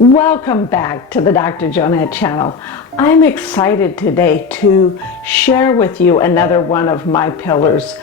Welcome back to the Dr. Jonette channel. I'm excited today to share with you another one of my pillars.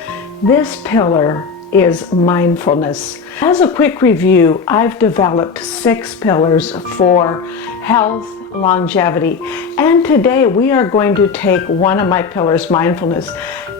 This pillar is mindfulness. As a quick review, I've developed 6 pillars for health, longevity, and today we are going to take one of my pillars, mindfulness,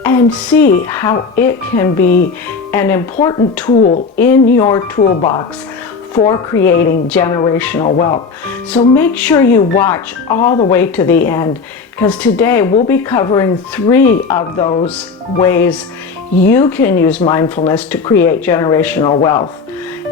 and see how it can be an important tool in your toolbox for creating generational wealth. So make sure you watch all the way to the end, because today we'll be covering 3 of those ways you can use mindfulness to create generational wealth.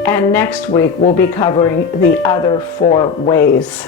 And next week we'll be covering the other 4 ways.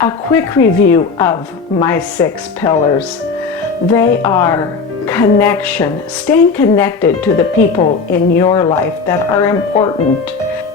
A quick review of my 6 pillars. They are connection, staying connected to the people in your life that are important.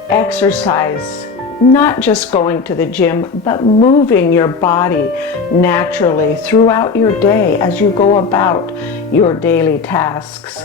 Exercise, not just going to the gym, but moving your body naturally throughout your day as you go about your daily tasks.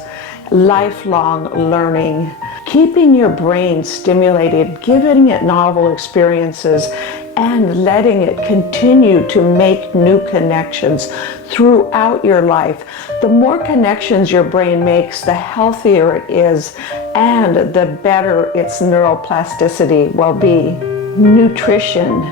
Lifelong learning, keeping your brain stimulated, giving it novel experiences, and letting it continue to make new connections throughout your life. The more connections your brain makes, the healthier it is, and the better its neuroplasticity will be. Nutrition,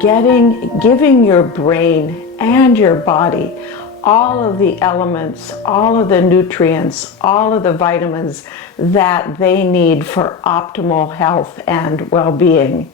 giving your brain and your body all of the elements, all of the nutrients, all of the vitamins that they need for optimal health and well-being.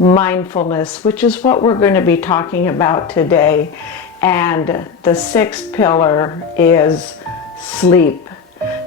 Mindfulness, which is what we're going to be talking about today. And the 6th pillar is sleep.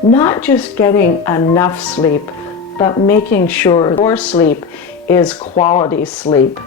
Not just getting enough sleep, but making sure your sleep is quality sleep.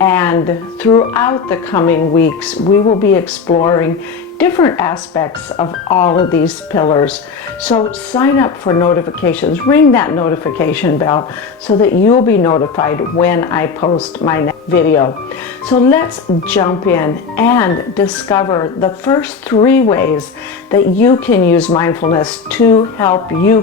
And throughout the coming weeks, we will be exploring different aspects of all of these pillars. So sign up for notifications, ring that notification bell so that you'll be notified when I post my next video. So let's jump in and discover the first 3 ways that you can use mindfulness to help you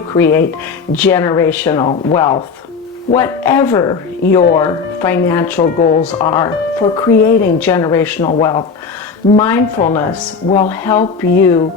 create generational wealth. Whatever your financial goals are for creating generational wealth, mindfulness will help you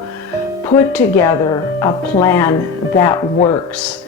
put together a plan that works.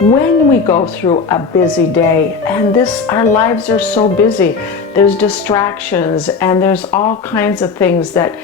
When we go through a busy day, and our lives are so busy, there's distractions and there's all kinds of things that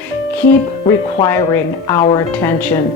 keep requiring our attention.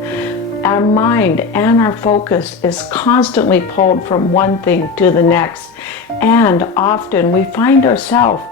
Our mind and our focus is constantly pulled from one thing to the next, and often we find ourselves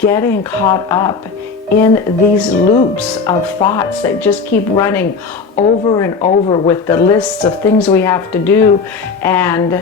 getting caught up in these loops of thoughts that just keep running over and over with the lists of things we have to do, and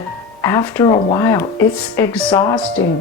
after a while it's exhausting.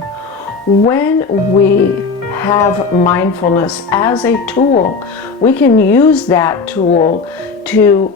When we have mindfulness as a tool, we can use that tool to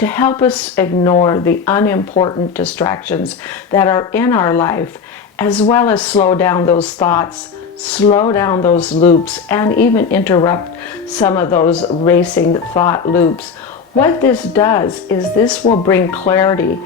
help us ignore the unimportant distractions that are in our life, as well as slow down those thoughts, slow down those loops, and even interrupt some of those racing thought loops. What this does is this will bring clarity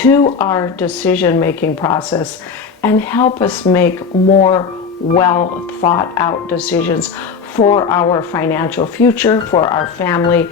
to our decision-making process and help us make more well thought out decisions for our financial future, for our family,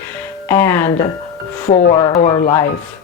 and for our life.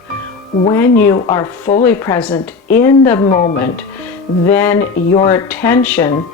When you are fully present in the moment, then your attention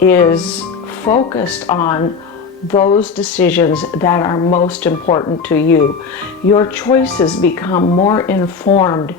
is focused on those decisions that are most important to you. Your choices become more informed,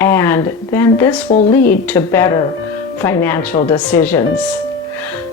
and then this will lead to better financial decisions.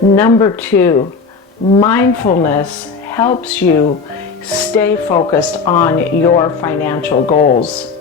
Number 2, mindfulness helps you stay focused on your financial goals.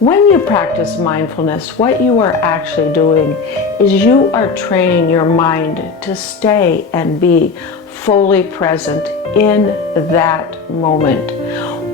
When you practice mindfulness, what you are actually doing is you are training your mind to stay and be fully present in that moment.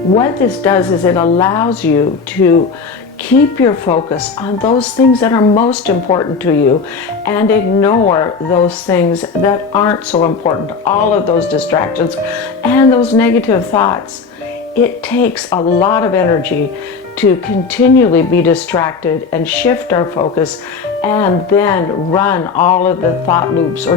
What this does is it allows you to keep your focus on those things that are most important to you and ignore those things that aren't so important, all of those distractions and those negative thoughts. It takes a lot of energy to continually be distracted and shift our focus and then run all of the thought loops or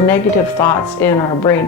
negative thoughts in our brain.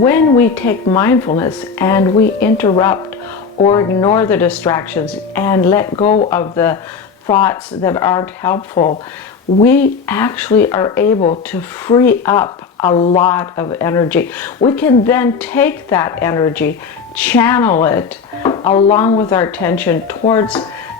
When we take mindfulness and we interrupt or ignore the distractions and let go of the thoughts that aren't helpful, we actually are able to free up a lot of energy. We can then take that energy, channel it along with our attention towards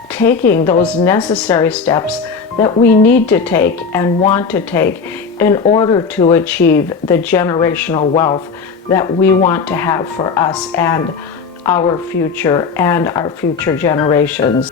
taking those necessary steps that we need to take and want to take in order to achieve the generational wealth that we want to have for us and our future generations.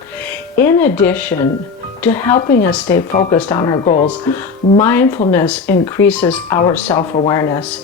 In addition to helping us stay focused on our goals, mindfulness increases our self-awareness.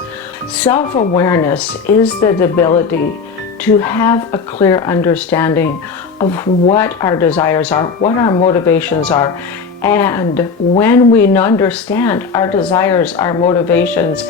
Self-awareness is the ability to have a clear understanding of what our desires are, what our motivations are. And when we understand our desires, our motivations,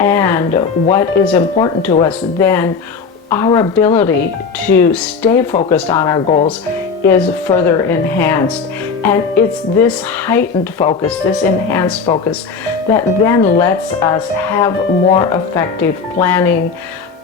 and what is important to us, then our ability to stay focused on our goals is further enhanced. And it's this heightened focus, this enhanced focus, that then lets us have more effective planning,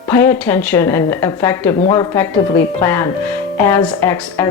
pay attention and more effectively plan as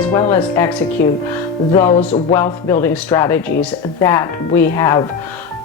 well as execute those wealth building strategies that we have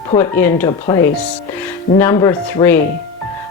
put into place. Number 3,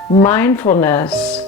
mindfulness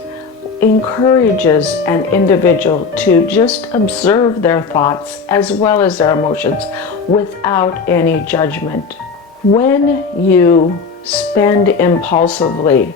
encourages an individual to just observe their thoughts as well as their emotions without any judgment. When you spend impulsively,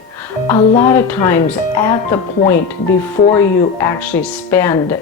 a lot of times at the point before you actually spend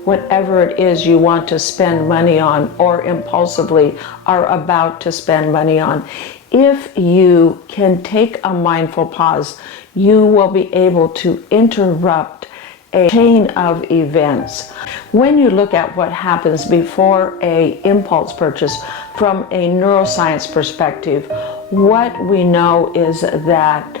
whatever it is you want to spend money on or impulsively are about to spend money on, if you can take a mindful pause, you will be able to interrupt a chain of events. When you look at what happens before an impulse purchase from a neuroscience perspective, what we know is that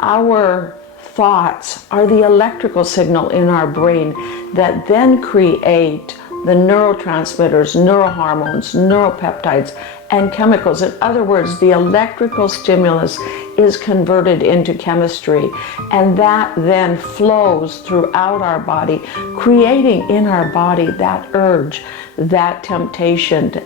our thoughts are the electrical signal in our brain that then create the neurotransmitters, neurohormones, neuropeptides, and chemicals. In other words, the electrical stimulus is converted into chemistry, and that then flows throughout our body, creating in our body that urge, that temptation,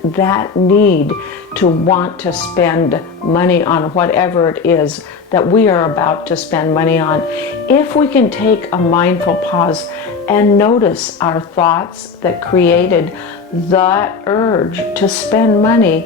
that need to want to spend money on whatever it is that we are about to spend money on. If we can take a mindful pause and notice our thoughts that created that urge to spend money,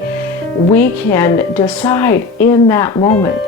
we can decide in that moment,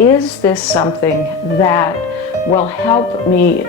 is this something that will help me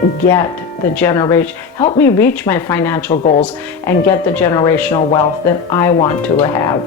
help me reach my financial goals and get the generational wealth that I want to have?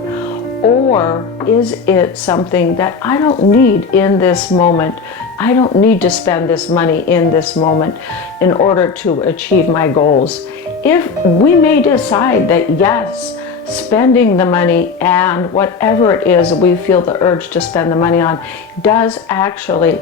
Or is it something that I don't need in this moment? I don't need to spend this money in this moment in order to achieve my goals. If we may decide that yes, spending the money and whatever it is we feel the urge to spend the money on does actually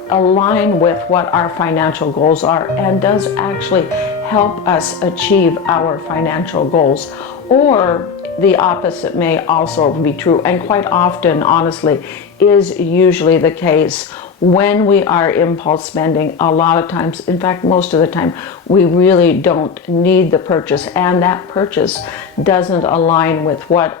align with what our financial goals are and does actually help us achieve our financial goals. Or the opposite may also be true, and quite often, honestly, is usually the case. When we are impulse spending, a lot of times, in fact most of the time, we really don't need the purchase, and that purchase doesn't align with what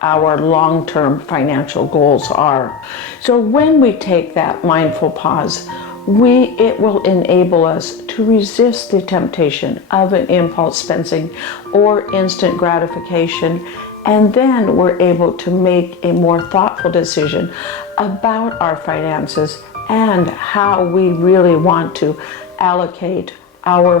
our long-term financial goals are. So when we take that mindful pause, it will enable us to resist the temptation of an impulse spending or instant gratification, and then we're able to make a more thoughtful decision about our finances and how we really want to allocate our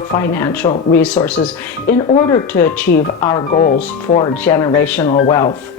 financial resources in order to achieve our goals for generational wealth.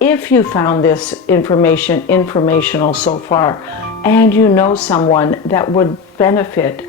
If you found this information informational so far, and you know someone that would benefit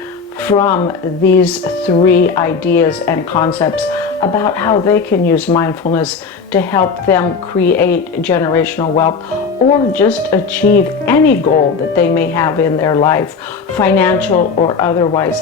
from these 3 ideas and concepts about how they can use mindfulness to help them create generational wealth or just achieve any goal that they may have in their life, financial or otherwise,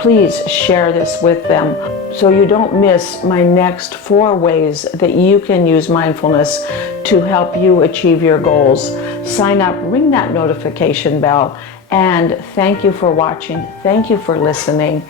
please share this with them so you don't miss my next 4 ways that you can use mindfulness to help you achieve your goals. Sign up, ring that notification bell, and thank you for watching. Thank you for listening.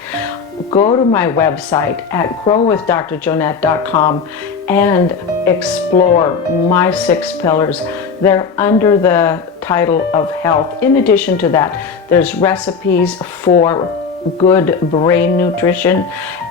Go to my website at growwithdrjonette.com and explore my 6 pillars. They're under the title of health. In addition to that, there's recipes for good brain nutrition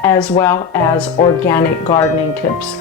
as well as organic gardening tips.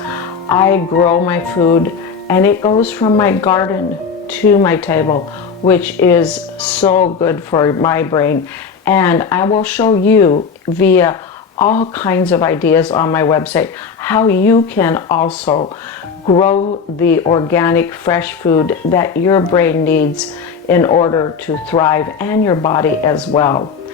I grow my food and it goes from my garden to my table, which is so good for my brain. And I will show you via all kinds of ideas on my website how you can also grow the organic fresh food that your brain needs in order to thrive, and your body as well.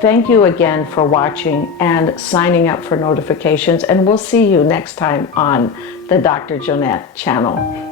Thank you again for watching and signing up for notifications, and we'll see you next time on the Dr. Jonette channel.